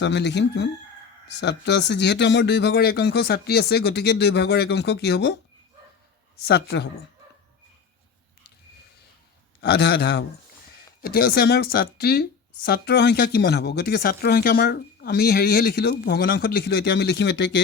আমি লিখিম কিমান ছাত্ৰ আছে যেহেতু আমাৰ 2 ভাগৰ 1 অংশ ছাত্ৰী আছে গতিকে 2 ভাগৰ 1 অংশ কি হ'ব ছাত্ৰ হ'ব আধা হ'ব এতিয়া আছে আমাৰ ছাত্ৰৰ সংখ্যা কিমান হ'ব গতিকে ছাত্ৰৰ সংখ্যা আমাৰ আমি হেৰিহে লিখিলোঁ ভগ্নাংশত লিখিলোঁ এতিয়া আমি লিখিম এতেকে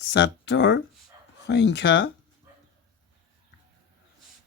ছাত্ৰৰ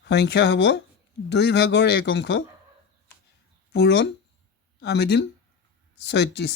সংখ্যা হ'ব 2 ভাগৰ 1 অংশ পূৰণ আমি দিম 36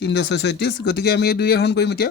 3 36 গতিকে আমি 2 হৰণ কৰিম এতিয়া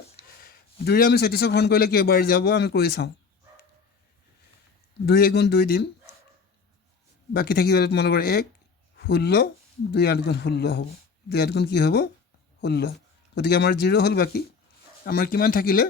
2 আমি 36ক হৰণ কৰিলে কেইবাৰ যাব আমি কৰি চাওঁ 2 গুণ 2 দিম বাকি থাকিব তোমালোকৰ 1 16 2 8 গুণ 16 হ'ব 2 8 গুণ কি হ'ব 16 গতিকে আমাৰ 0 হ'ল বাকি আমাৰ কিমান থাকিলে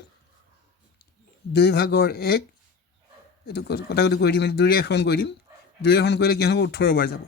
2 ভাগৰ 1 এইটো কটাকটি কৰি দিম 2 হৰণ কৰি দিম 2 হৰণ কৰিলে কি হ'ব 18 বাৰ যাব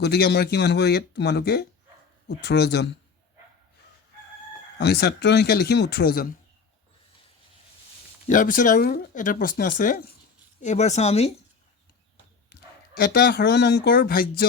গতিকে আমাৰ কিমান হ'ব ইয়াত তোমালোকে 18 জন আমি ছাত্ৰৰ সংখ্যা লিখিম 18 জন ইয়াৰ পিছত আৰু এটা প্ৰশ্ন আছে এবাৰ চাওঁ আমি এটা হৰণ অংকৰ ভাজ্য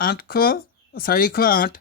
408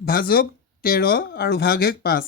ভাজক 13 আৰু ভাগশেষ 5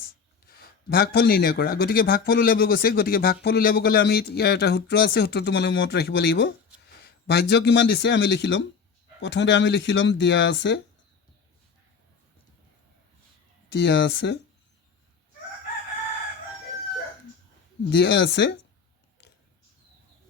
ভাগফল নিৰ্ণয় কৰা গতিকে ভাগফল উলিয়াব গৈছে গতিকে ভাগফল উলিয়াব গ'লে আমি ইয়াৰ এটা সূত্ৰ আছে সূত্ৰটো তোমালোকে মনত ৰাখিব লাগিব ভাজ্য কিমান দিছে আমি লিখি ল'ম প্ৰথমতে আমি লিখি ল'ম দিয়া আছে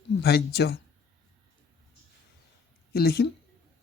ভাজ্য কি লিখিম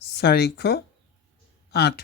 408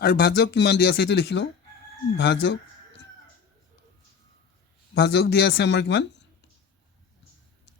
আৰু ভাজক কিমান দিয়া আছে এইটো লিখি লওঁ ভাজক দিয়া আছে আমাৰ কিমান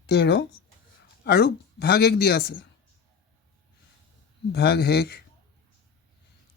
13 আৰু ভাগশেষ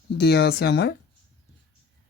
দিয়া আছে আমাৰ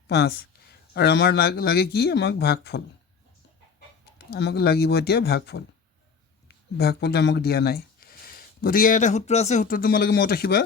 5 আৰু আমাৰ লাগে কি আমাক ভাগফল আমাক লাগিব এতিয়া ভাগফলটো আমাক দিয়া নাই গতিকে এটা সূত্ৰ আছে সূত্ৰটো তোমালোকে মনত ৰাখিবা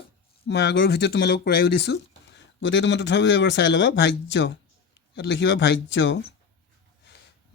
মই আগৰ ভিডিঅ'ত তোমালোকক কৰাইও দিছোঁ গতিকে তোমালোকে তথাপিও এবাৰ চাই ল'বা ভাজ্য ইয়াত লিখিবা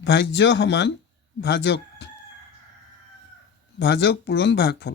ভাজ্য সমান ভাজক পূৰণ ভাগফল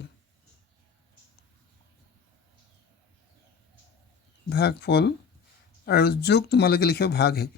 আৰু যোগ তোমালোকে লিখিবা ভাগশেষ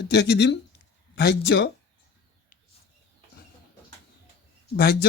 এতিয়া কি দিম ভাজ্য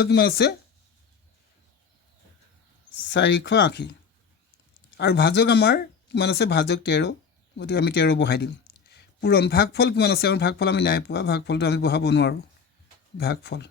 কিমান আছে 480 আৰু ভাজক আমাৰ কিমান আছে ভাজক 13 গতিকে আমি 13 বহাই দিম পূৰণ ভাগফল কিমান আছে আমাৰ ভাগফল আমি নাই পোৱা ভাগফলটো আমি বহাব নোৱাৰোঁ ভাগফল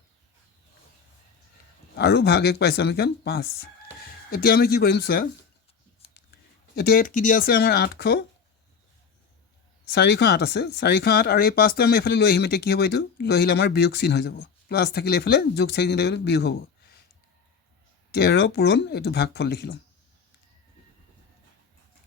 আৰু ভাগশেষ পাইছোঁ আমি কিমান 5 এতিয়া আমি কি কৰিম চোৱা এতিয়া কি দিয়া আছে আমাৰ 408 আছে 408 আৰু এই 5টো আমি এফালে লৈ আহিম এতিয়া কি হ'ব এইটো লৈ আহিলে আমাৰ বিয়োগ চিন হৈ যাব প্লাস থাকিলে এফালে যোগ চিন থাকিলে বিয়োগ হ'ব 13 পূৰণ এইটো ভাগফল লিখিলোঁ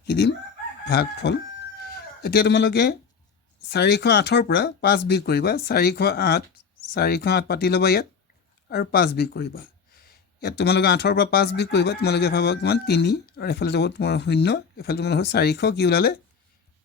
কি দিম ভাগফল এতিয়া তোমালোকে 408 ৰ পৰা 5 বিয়োগ কৰিবা 408 পাতি ল'বা ইয়াত আৰু 5 বিয়োগ কৰিবা ইয়াত তোমালোকে 8 ৰ পৰা 5 বিয়োগ কৰিবা তোমালোকে ভাবা কিমান 3 আৰু এফালে যাব তোমাৰ 0 এফালে তোমালোকৰ 400 কি ওলালে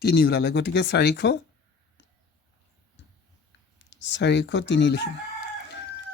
3 ওলালে গতিকে 403 লিখিম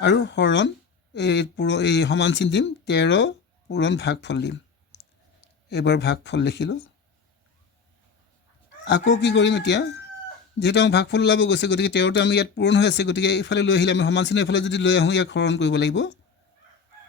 আৰু হৰণ এই সমান চিন দিম 13 পূৰণ ভাগফল দিম এবাৰ ভাগফল লিখিলোঁ আকৌ কি কৰিম এতিয়া যেহেতু আমি ভাগফল ওলাব গৈছে গতিকে 13টো আমি ইয়াত পূৰণ হৈ আছে গতিকে এইফালে লৈ আহিলে আমি সমান চিন এইফালে যদি লৈ আহোঁ ইয়াক হৰণ কৰিব লাগিব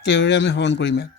13ৰে আমি হৰণ কৰিম ইয়াক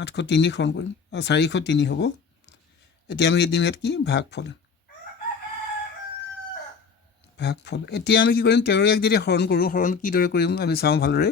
803 হৰণ কৰিম 403 হ'ব এতিয়া আমি দিম ইয়াত কি ভাগফল এতিয়া আমি কি কৰিম 13 ইয়াক যদি হৰণ কৰোঁ হৰণ কিদৰে কৰিম আমি চাওঁ ভালদৰে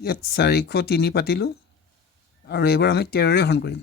ইয়াত 403 পাতিলোঁ আৰু এবাৰ আমি 13ৰে হৰণ কৰিম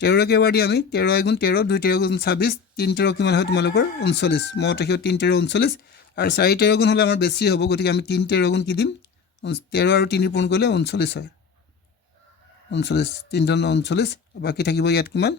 13 কে এবাৰ দি আমি 13 × 13 2 13 × 26 3 13 কিমান হয় তোমালোকৰ 39 মই দেখিও 3 13 39 আৰু 4 13 গুণ হ'লে আমাৰ বেছি হ'ব গতিকে আমি 3 13 গুণ কি দিম 13 আৰু 3 পূৰণ কৰিলে 39 হয় 39 3 39 বাকি থাকিব ইয়াত কিমান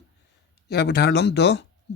ইয়াৰ পৰা ধাৰ ল'ম 10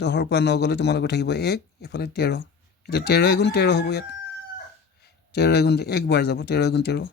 10ৰ পৰা 9 গ'লে তোমালোকৰ থাকিব 1 এফালে 13 এতিয়া 13 × 13 হ'ব ইয়াত 13 × 1 বাৰ যাব 13 × 13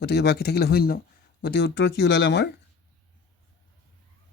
গতিকে বাকি থাকিলে 0 গতিকে উত্তৰ কি ওলালে আমাৰ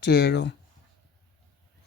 13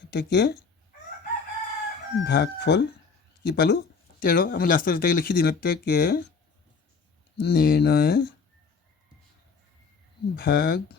এতেকে ভাগফল কি পালো 13 আমি লাষ্টত এটাকে লিখি দিম এতেকে নিৰ্ণয় ভাগফল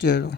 13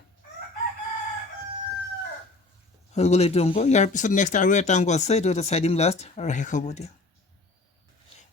হৈ গ'ল এইটো অংক ইয়াৰ পিছত নেক্সট আৰু এটা অংক আছে এইটো এটা চাই দিম লাষ্ট আৰু শেষ হ'ব এতিয়া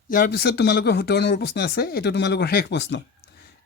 ইয়াৰ পিছত তোমালোকৰ 17 নম্বৰ প্ৰশ্ন আছে এইটো তোমালোকৰ শেষ প্ৰশ্ন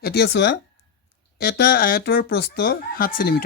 এতিয়া চোৱা এটা আয়তৰ প্ৰস্থ 7 সেমি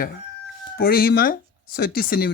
পৰিসীমা 36 সেমি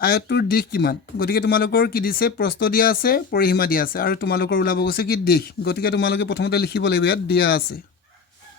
আয়তটোৰ দিশ কিমান গতিকে তোমালোকৰ কি দিছে প্ৰস্থ দিয়া আছে পৰিসীমা দিয়া আছে আৰু তোমালোকৰ ওলাব গৈছে কি দিশ গতিকে তোমালোকে প্ৰথমতে লিখিব লাগিব ইয়াত দিয়া আছে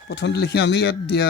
প্ৰথমতে লিখি আমি ইয়াত দিয়া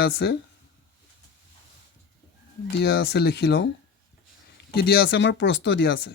আছে লিখি লওঁ কি দিয়া আছে আমাৰ প্ৰস্থ দিয়া আছে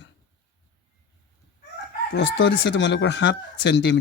প্ৰস্থ দিছে তোমালোকৰ 7 সেমি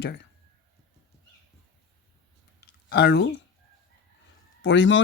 আৰু পৰিসীমাও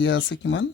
দিয়া আছে কিমান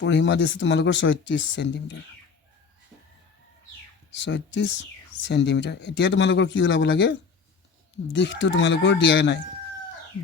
পৰিসীমা দিছে তোমালোকৰ 36 সেমি এতিয়া তোমালোকৰ কি ওলাব লাগে দিশটো তোমালোকৰ দিয়া নাই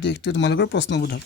দিশটো তোমালোকৰ প্ৰশ্নবোধক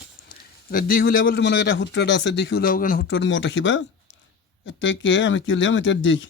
এটা দিশ উলিয়াবলৈ তোমালোকৰ এটা সূত্ৰ এটা আছে দিশ উলিয়াবৰ কাৰণে সূত্ৰটো মনত ৰাখিবা এতেকে আমি কি উলিয়াম এতিয়া দিশ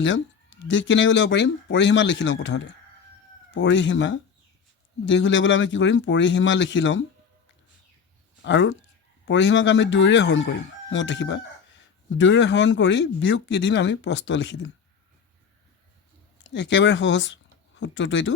উলিয়াম দিশ কেনেকৈ উলিয়াব পাৰিম পৰিসীমা লিখি লওঁ প্ৰথমতে পৰিসীমা দিশ উলিয়াবলৈ আমি কি কৰিম পৰিসীমা লিখি ল'ম আৰু পৰিসীমাক আমি 2ৰে হৰণ কৰিম মনত ৰাখিবা 2ৰে হৰণ কৰি বিয়োগ কি দিম আমি প্ৰস্থ লিখি দিম একেবাৰে সহজ সূত্ৰটো এইটো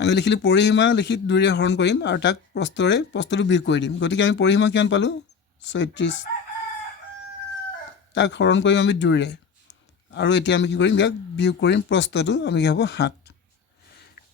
আমি লিখিলোঁ পৰিসীমা লিখি 2ৰে হৰণ কৰিম আৰু তাক প্ৰস্থটো বিয়োগ কৰি দিম গতিকে আমি পৰিসীমা কিমান পালোঁ 36 তাক হৰণ কৰিম আমি 2ৰে আৰু এতিয়া আমি কি কৰিম ইয়াক বিয়োগ কৰিম প্ৰস্থটো আমি কি হ'ব 7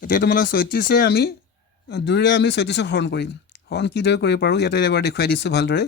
এতিয়া তোমালোক 36 আমি 2ৰে আমি 36ক হৰণ কৰিম হৰণ কিদৰে কৰিব পাৰোঁ ইয়াতে এবাৰ দেখুৱাই দিছোঁ ভালদৰে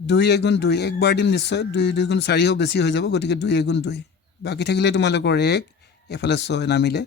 2 × 2 একবাৰ দিম নিশ্চয় 2 2 × 4 হ'ব বেছি হৈ যাব গতিকে 2 × 2 বাকি থাকিলে তোমালোকৰ 1 এফালে 6 নামিলে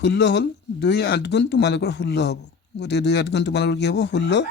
16 হ'ল 2 8 গুণ তোমালোকৰ 16 হ'ব গতিকে 2 8 গুণ তোমালোকৰ কি হ'ব 16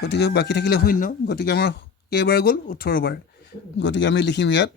গতিকে বাকি থাকিলে 0 গতিকে আমাৰ কেইবাৰ গ'ল 18 বাৰ গতিকে আমি লিখিম ইয়াত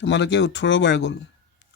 তোমালোকে 18 বাৰ গ'ল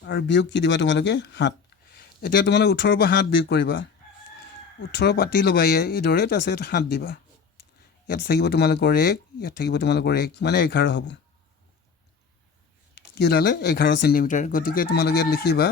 আৰু বিয়োগ কি দিবা তোমালোকে 7 এতিয়া তোমালোকে 18 পৰা 7 বিয়োগ কৰিবা 18 পাতি ল'বা এইদৰে তাৰপিছত 7 দিবা ইয়াত থাকিব তোমালোকৰ 1 ইয়াত থাকিব তোমালোকৰ 1 মানে 11 হ'ব কি ওলালে 11 সেমি গতিকে তোমালোকে ইয়াত লিখিবা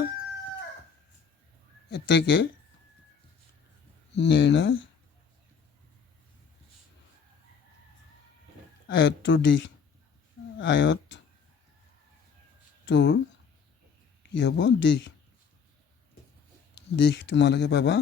এতেকে নিৰ্ণয় আয়তটোৰ দিশ আয়তটোৰ কি হ'ব দিশ তোমালোকে পাবা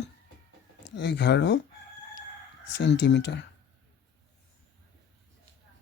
11 সেমি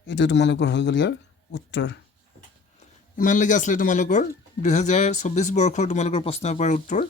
এইটো তোমালোকৰ হৈ গ'ল ইয়াৰ উত্তৰ ইমানলৈকে আছিলে তোমালোকৰ 2024 বৰ্ষৰ তোমালোকৰ প্ৰশ্ন পেপাৰৰ উত্তৰ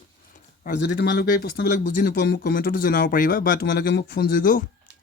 আৰু যদি তোমালোকে এই প্ৰশ্নবিলাক বুজি নোপোৱা মোক কমেণ্টতো জনাব পাৰিবা বা তোমালোকে মোক ফোন যোগেও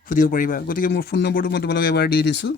সুধিব পাৰিবা গতিকে মোৰ ফোন নম্বৰটো মই তোমালোকে এবাৰ দি দিছোঁ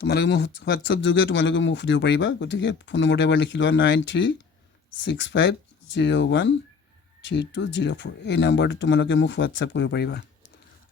তোমালোকে মোক হোৱাটছআপ যোগেও তোমালোকে মোক সুধিব পাৰিবা গতিকে ফোন নম্বৰটো এবাৰ লিখি লোৱা 9365013204 এই নম্বৰটো তোমালোকে মোক হোৱাটছআপ কৰিব পাৰিবা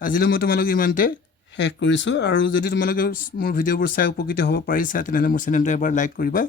আজিলৈ মই তোমালোকে ইমানতে শেষ কৰিছোঁ আৰু যদি তোমালোকে মোৰ ভিডিঅ'বোৰ চাই উপকৃত হ'ব পাৰিছা তেনেহ'লে মোৰ চেনেলটো এবাৰ লাইক কৰিবা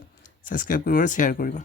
ছাবস্ক্ৰাইব কৰিবা আৰু শ্বেয়াৰ কৰিবা